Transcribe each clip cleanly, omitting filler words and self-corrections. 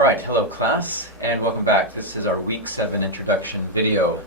Alright, hello class, and welcome back. This is our Week 7 introduction video.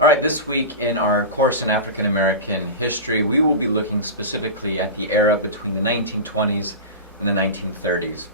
Alright, this week in our course in African American history, we will be looking specifically at the era between the 1920s and the 1930s.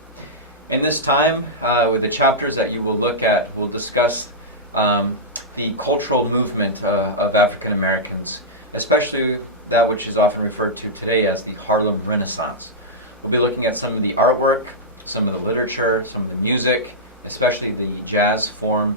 In this time, with the chapters that you will look at, we'll discuss the cultural movement of African Americans, especially that which is often referred to today as the Harlem Renaissance. We'll be looking at some of the artwork, some of the literature, some of the music, especially the jazz form,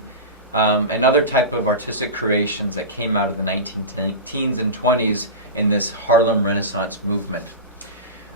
and other type of artistic creations that came out of the 1910s and 20s in this Harlem Renaissance movement.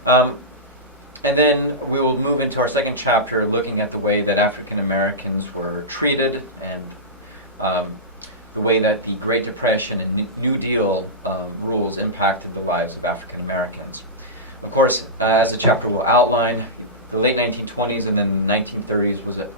And then we will move into our second chapter looking at the way that African Americans were treated and the way that the Great Depression and New Deal rules impacted the lives of African Americans. Of course, as the chapter will outline, the late 1920s and then the 1930s was a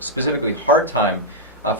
specifically hard time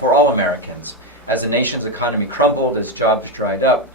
for all Americans. As the nation's economy crumbled, as jobs dried up,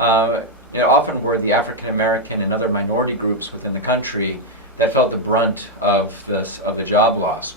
often were the African American and other minority groups within the country that felt the brunt of the job loss.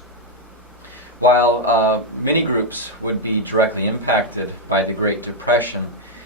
While many groups would be directly impacted by the Great Depression,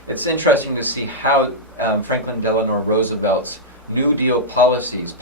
it's interesting to see how Franklin Delano Roosevelt's New Deal policies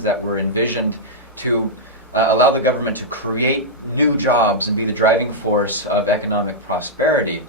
that were envisioned to allow the government to create new jobs and be the driving force of economic prosperity,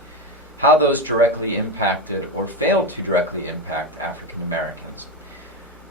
how those directly impacted or failed to directly impact African Americans.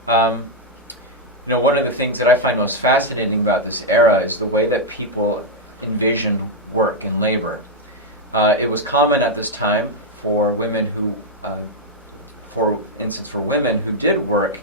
One of the things that I find most fascinating about this era is the way that people envisioned work and labor. It was common at this time for women who for women who did work,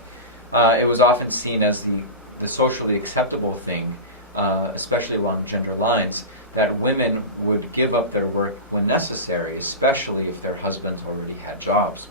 it was often seen as the socially acceptable thing, especially along gender lines, that women would give up their work when necessary, especially if their husbands already had jobs.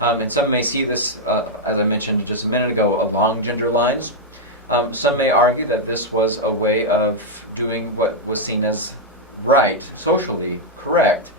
And some may see this, as I mentioned just a minute ago, along gender lines. Some may argue that this was a way of doing what was seen as right, socially correct,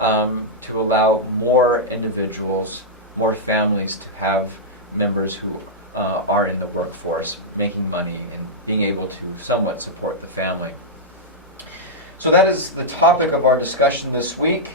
to allow more individuals, more families to have members who are in the workforce, making money and being able to somewhat support the family. So that is the topic of our discussion this week.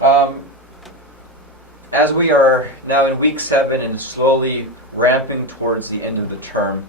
As we are now in week 7 and slowly ramping towards the end of the term,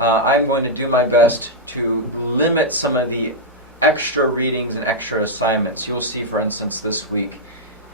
I'm going to do my best to limit some of the extra readings and extra assignments. You'll see, for instance, this week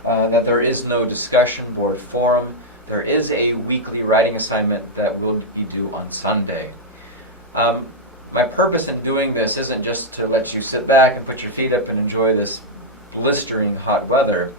that there is no discussion board forum. There is a weekly writing assignment that will be due on Sunday. My purpose in doing this isn't just to let you sit back and put your feet up and enjoy this blistering hot weather,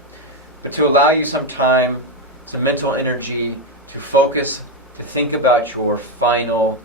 but to allow you some time, some mental energy to focus, to think about your final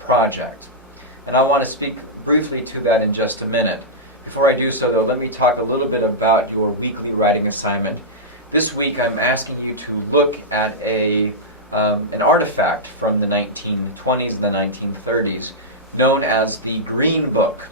project. And I want to speak briefly to that in just a minute. Before I do so, though, let me talk a little bit about your weekly writing assignment. This week I'm asking you to look at an artifact from the 1920s and the 1930s known as the Green Book.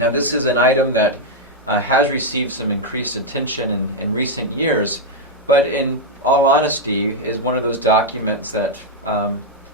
Now this is an item that has received some increased attention in recent years, but in all honesty is one of those documents that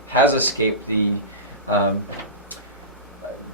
has escaped the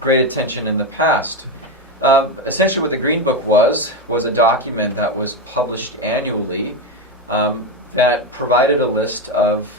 great attention in the past. Essentially what the Green Book was a document that was published annually that provided a list of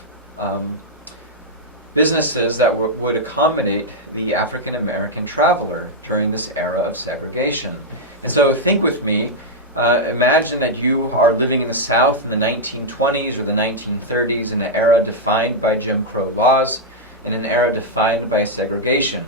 businesses that would accommodate the African American traveler during this era of segregation. And so think with me, imagine that you are living in the South in the 1920s or the 1930s in an era defined by Jim Crow laws, in an era defined by segregation.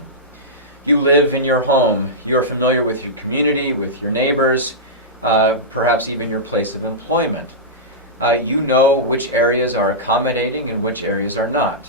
You live in your home. You're familiar with your community, with your neighbors, perhaps even your place of employment. You know which areas are accommodating and which areas are not.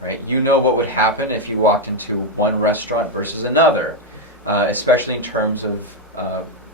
Right? You know what would happen if you walked into one restaurant versus another, especially in terms of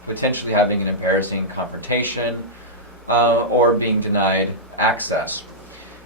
potentially having an embarrassing confrontation or being denied access.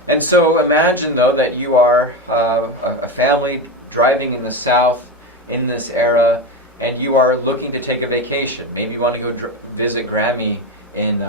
And so imagine, though, that you are a family driving in the South in this era, and you are looking to take a vacation. Maybe you want to go visit Grammy in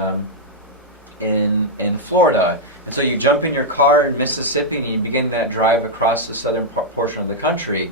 Florida. And so you jump in your car in Mississippi and you begin that drive across the southern portion of the country.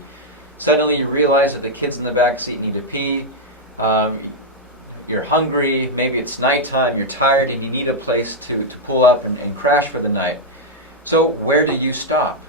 Suddenly you realize that the kids in the back seat need to pee, you're hungry, maybe it's nighttime, you're tired, and you need a place to pull up and crash for the night. So where do you stop?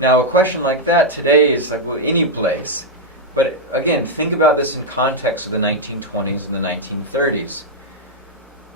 Now a question like that today is like, well, any place. But again, think about this in context of the 1920s and the 1930s.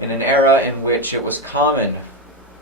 In an era in which it was common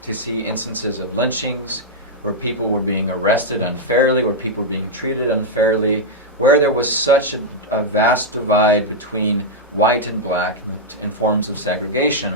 to see instances of lynchings, where people were being arrested unfairly, where people were being treated unfairly, where there was such a vast divide between white and black and forms of segregation.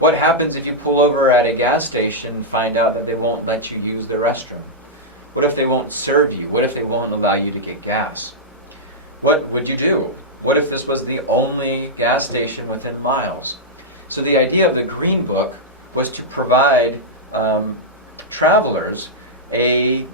What happens if you pull over at a gas station and find out that they won't let you use the restroom? What if they won't serve you? What if they won't allow you to get gas? What would you do? What if this was the only gas station within miles? So the idea of the Green Book was to provide travelers a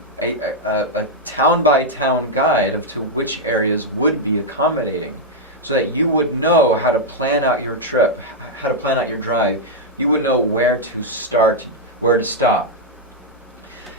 town-by-town guide of to which areas would be accommodating, so that you would know how to plan out your trip, how to plan out your drive. You would know where to start, where to stop.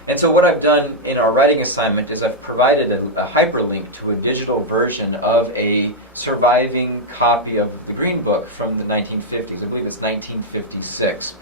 And so what I've done in our writing assignment is I've provided a hyperlink to a digital version of a surviving copy of the Green Book from the 1950s. I believe it's 1956.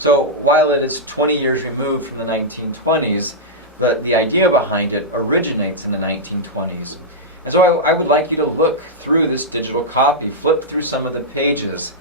So while it is 20 years removed from the 1920s, the idea behind it originates in the 1920s. And so I would like you to look through this digital copy, flip through some of the pages.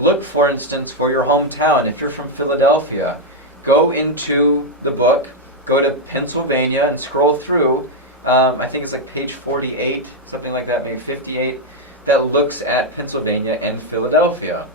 Look, for instance, for your hometown. If you're from Philadelphia, go into the book, go to Pennsylvania and scroll through. I think it's like page 48, something like that, maybe 58, that looks at Pennsylvania and Philadelphia.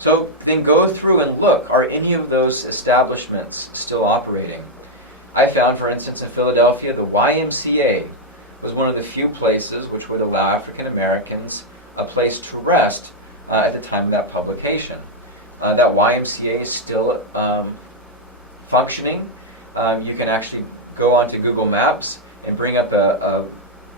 So then go through and look, are any of those establishments still operating? I found, for instance, in Philadelphia, the YMCA was one of the few places which would allow African Americans a place to rest at the time of that publication. That YMCA is still functioning. You can actually go onto Google Maps and bring up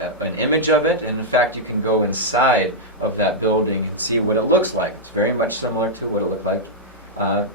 an image of it, and in fact you can go inside of that building and see what it looks like. It's very much similar to what it looked like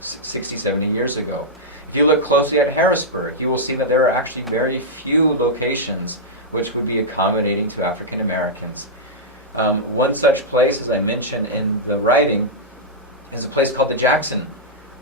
60, 70 years ago. If you look closely at Harrisburg, you will see that there are actually very few locations which would be accommodating to African Americans. One such place, as I mentioned in the writing, is a place called the Jackson,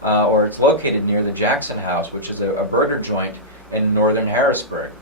or it's located near the Jackson House, which is a burger joint in northern Harrisburg.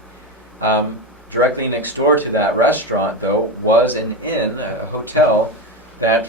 Directly next door to that restaurant, though, was an inn, a hotel, that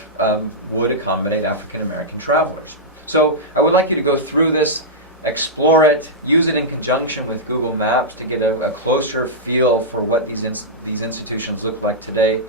would accommodate African American travelers. So I would like you to go through this, explore it, use it in conjunction with Google Maps to get a closer feel for what these institutions look like today.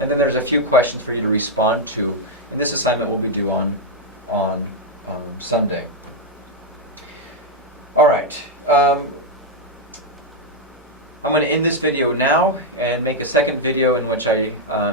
And then there's a few questions for you to respond to, and this assignment will be due on Sunday. All right. I'm going to end this video now and make a second video in which I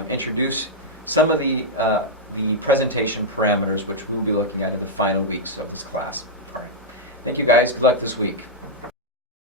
introduce some of the presentation parameters which we will be looking at in the final weeks of this class. All right. Thank you guys. Good luck this week.